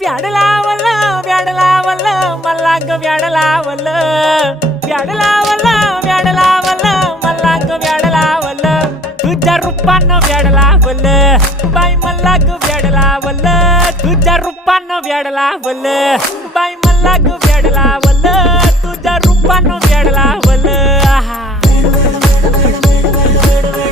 व्याड लावलं व्याड लावलं मला ग व्याड लावलं व्याड लावलं व्याड लावलं मला ग व्याड लावलं तुझ्या रूपानं व्याड लावलं बाई मला ग व्याड लावलं तुझ्या रूपानं व्याड लावलं बाई मला ग व्याड लावलं तुझ्या रूपानं व्याड लावलं आहा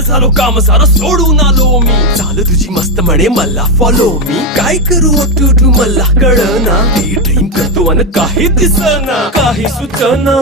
झालो काम सारा सोडून आलो मी झालं तुझी मस्त म्हणे मला फॉलो मी काय करू टू मला कळना ती ड्रीम करतो आणि काही दिसना काही सुचना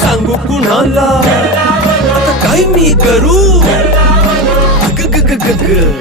सांगू कुणाला आता काय मी करू ग ग ग ग ग